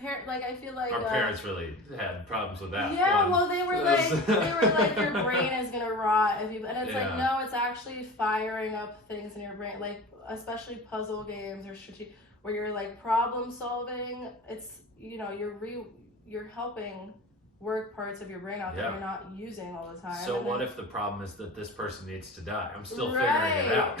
I feel like our parents really had problems with that. Yeah, well, they were like, your brain is gonna rot if you, and it's like, no, it's actually firing up things in your brain, like especially puzzle games or strategy, where you're like problem solving. It's you're helping work parts of your brain out that you're not using all the time. So what if the problem is that this person needs to die? I'm still figuring it out.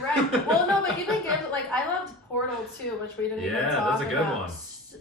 Right. Well, no, but even games like I loved Portal 2, which we didn't even talk about. Yeah, that's a good one.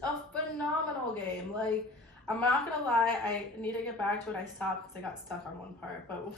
A phenomenal game. Like, I'm not gonna lie, I need to get back to it. I stopped because I got stuck on one part, but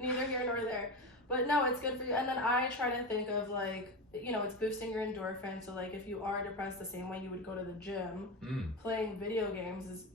neither here nor there. But no, it's good for you. And then I try to think of like, it's boosting your endorphins. So like, if you are depressed, the same way you would go to the gym, playing video games is,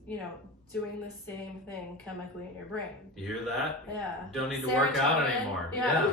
doing the same thing chemically in your brain. You hear that? Yeah. Don't need to work out anymore. Yeah.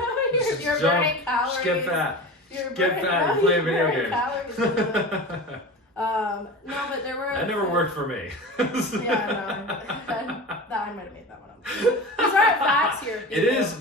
You're burning calories. Skip that. Skip that. You play a video game. No, but there were... That never worked for me. Yeah, no. I might have made that one up. These aren't facts here. It is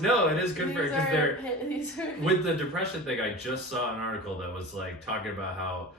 good for, because these are... with the depression thing, I just saw an article that was like talking about how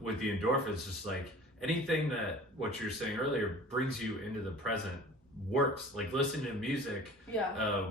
with the endorphins, just like anything that what you're saying earlier brings you into the present works. Like listening to music,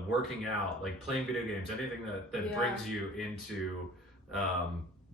working out, like playing video games, anything that brings you into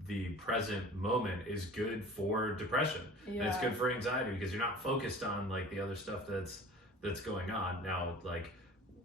the present moment is good for depression. And it's good for anxiety because you're not focused on like the other stuff that's going on. Now, like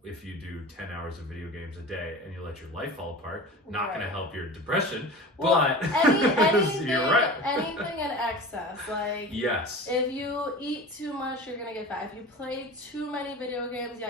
if you do 10 hours of video games a day and you let your life fall apart, not going to help your depression. Well, but anything, you're right. Anything in excess, like if you eat too much, you're gonna get fat. If you play too many video games,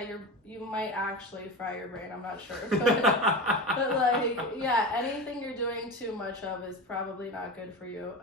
you might actually fry your brain. I'm not sure, but like anything you're doing too much of is probably not good for you.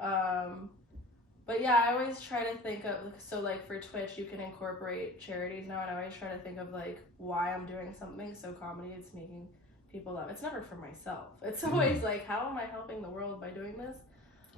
But I always try to think of, so like for Twitch, you can incorporate charities now, and I always try to think of like why I'm doing something. So comedy is making people laugh. It's never for myself. It's always like, how am I helping the world by doing this?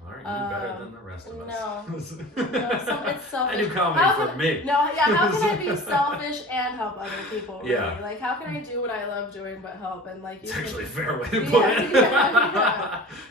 Aren't you better than the rest of us? No, it's selfish. I do comedy for me. How can I be selfish and help other people? Really? Yeah. Like, how can I do what I love doing but help? And like, it's actually a fair way to put it.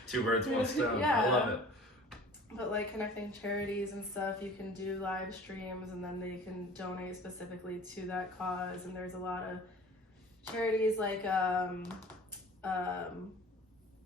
Two birds, one stone. I love it. But like connecting charities and stuff, you can do live streams and then they can donate specifically to that cause. And there's a lot of charities like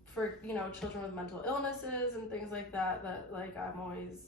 for children with mental illnesses and things like that like I'm always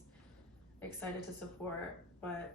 excited to support. But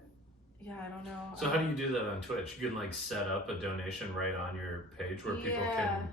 I don't know. So how do you do that on Twitch? You can like set up a donation right on your page where people can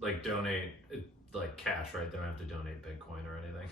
like donate like cash, right? They don't have to donate Bitcoin or anything.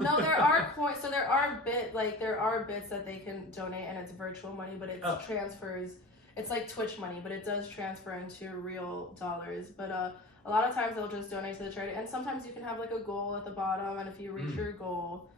No, there are coins. So there are bits that they can donate, and it's virtual money, but it transfers. It's like Twitch money, but it does transfer into real dollars. But a lot of times they'll just donate to the charity, and sometimes you can have like a goal at the bottom, and if you reach your goal,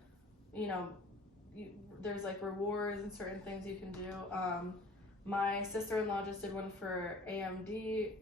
there's like rewards and certain things you can do. My sister-in-law just did one for AMD.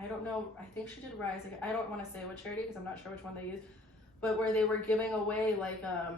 I don't know. I think she did Rising. I don't want to say what charity because I'm not sure which one they used, but where they were giving away like a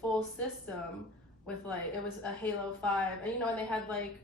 full system with like it was a Halo 5, and and they had like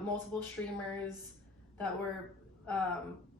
multiple streamers that were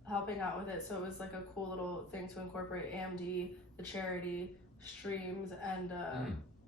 helping out with it. So it was like a cool little thing to incorporate AMD, the charity, streams, and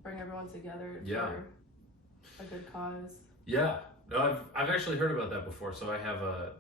bring everyone together for a good cause. Yeah. No, I've actually heard about that before. So I have a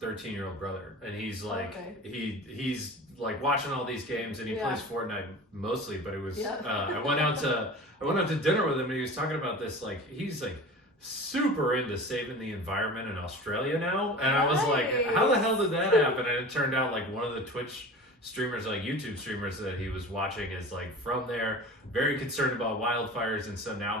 13-year-old brother, and he's like he's like watching all these games, and he plays Fortnite mostly. But it was I went out to dinner with him, and he was talking about this. Like he's like super into saving the environment in Australia now, and I was like, how the hell did that happen? And it turned out like one of the Twitch streamers, like YouTube streamers that he was watching is like from there, very concerned about wildfires, and so now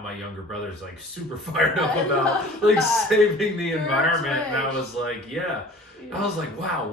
my younger brother's like super fired up about like saving the environment. And I was like, I was like, wow,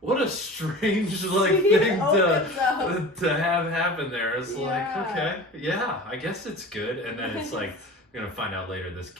what a strange like thing to have happen there. It's like, okay, I guess it's good. And then it's like you're gonna find out later this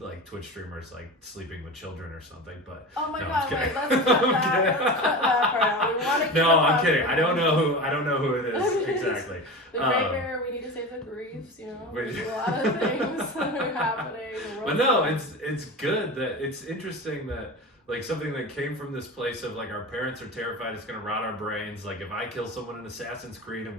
like Twitch streamer is like sleeping with children or something. But oh my god, wait, let's cut that part out. We want to no, I'm kidding. I don't know who it is exactly. The Great Bear, we need to save the griefs, There's a lot of things that are happening. But no, it's good that it's interesting that like something that came from this place of like our parents are terrified it's gonna rot our brains. Like if I kill someone in Assassin's Creed, I'm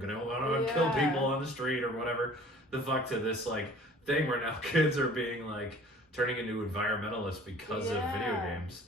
gonna want to kill people on the street or whatever the fuck, to this like thing where now kids are being like turning into environmentalists because of video games.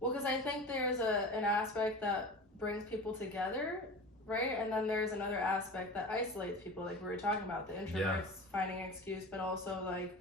Well, because I think there's an aspect that brings people together, right? And then there's another aspect that isolates people, like we were talking about, the introverts finding an excuse, but also like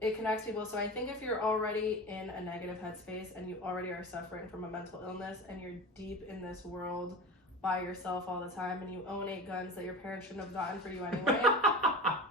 it connects people. So I think if you're already in a negative headspace and you already are suffering from a mental illness and you're deep in this world by yourself all the time and you own 8 guns that your parents shouldn't have gotten for you anyway,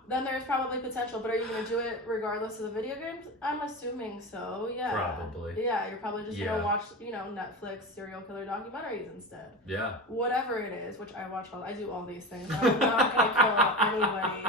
then there's probably potential. But are you going to do it regardless of the video games? I'm assuming so, Probably. Yeah, you're probably just going to watch, Netflix serial killer documentaries instead. Yeah. Whatever it is, which I do all these things. I'm not going to kill anybody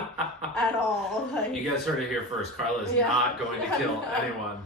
at all. Like, you guys heard it here first. Karla is not going to kill anyone.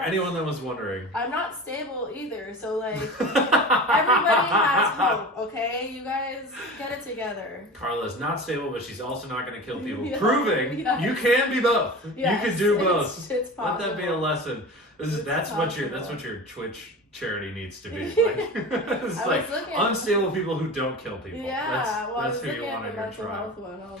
Anyone that was wondering. I'm not stable either, so like everybody has No, okay? You guys get it together. Karla's not stable, but she's also not going to kill people. Yeah. Proving Yes. you can be both. Yes, You can do both. It's Let possible. that be a lesson. That's what your Twitch charity needs to be. Like, it's like unstable people who don't kill people. Yeah, That's who you want in your mental tribe. health one. I was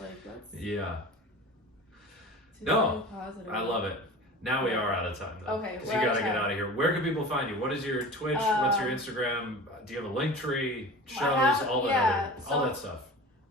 like, let's Yeah. do No, something positive. I love it. Now we are out of time, though. Okay, Because we're you out got of to get time. out of here. Where can people find you? What is your Twitch? What's your Instagram? Do you have a link tree? Shows? All that stuff.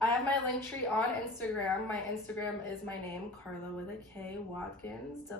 I have my link tree on Instagram. My Instagram is my name, Karla with a K, Watkins, Watkins. I'll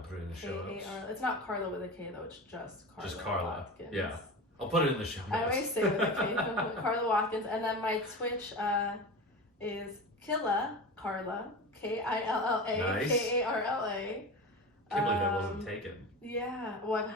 put it in the show notes. It's not Karla with a K though. It's just Karla. Just Karla. Watkins. Yeah. I'll put it in the show notes. I always say with a K, Karla Watkins, and then my Twitch is Karla, Killa, Nice. Karla. Can't believe that wasn't taken. Yeah. Well,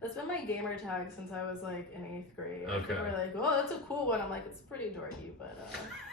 that's been my gamer tag since I was like in 8th grade. Okay. People were like, "Oh, that's a cool one." I'm like, "It's pretty dorky, but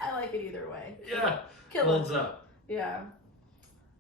I like it either way." Yeah. Killa. Holds up. Yeah.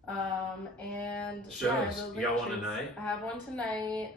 And Shows. the You got one link trees. tonight? I have one tonight.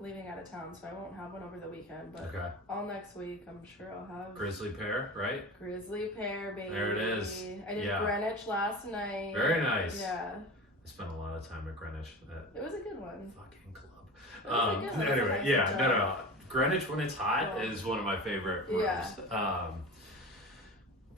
Leaving out of town, so I won't have one over the weekend. But Okay. all next week, I'm sure I'll have Grizzly pear, right? Grizzly pear, baby. There it is. I did Yeah. Greenwich last night. Very nice. Yeah. I spent a lot of time at Greenwich. That It was a good one. fucking club. It was a good one. Anyway, Nice yeah, job. no. Greenwich when it's hot Cool. is one of my favorite Yeah.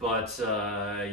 rooms.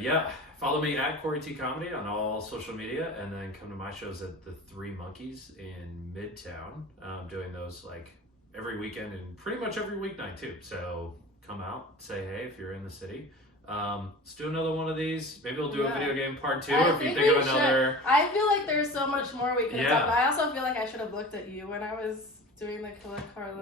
Yeah, follow me at Corey T Comedy on all social media, and then come to my shows at the Three Monkeys in Midtown. Doing those like every weekend and pretty much every weeknight too. So come out, say hey if you're in the city. Let's do another one of these. Maybe we'll do a video game part 2 if you think of another. I feel like there's so much more we could have Yeah. talked about. I also feel like I should have looked at you when I was doing the Killa Karla.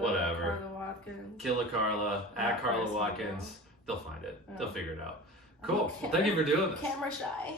Whatever. Karla Watkins. Killa Karla, at That Karla person, Watkins. They'll find it. Yeah. They'll figure it out. Cool. I'm Thank you for doing this. Camera shy.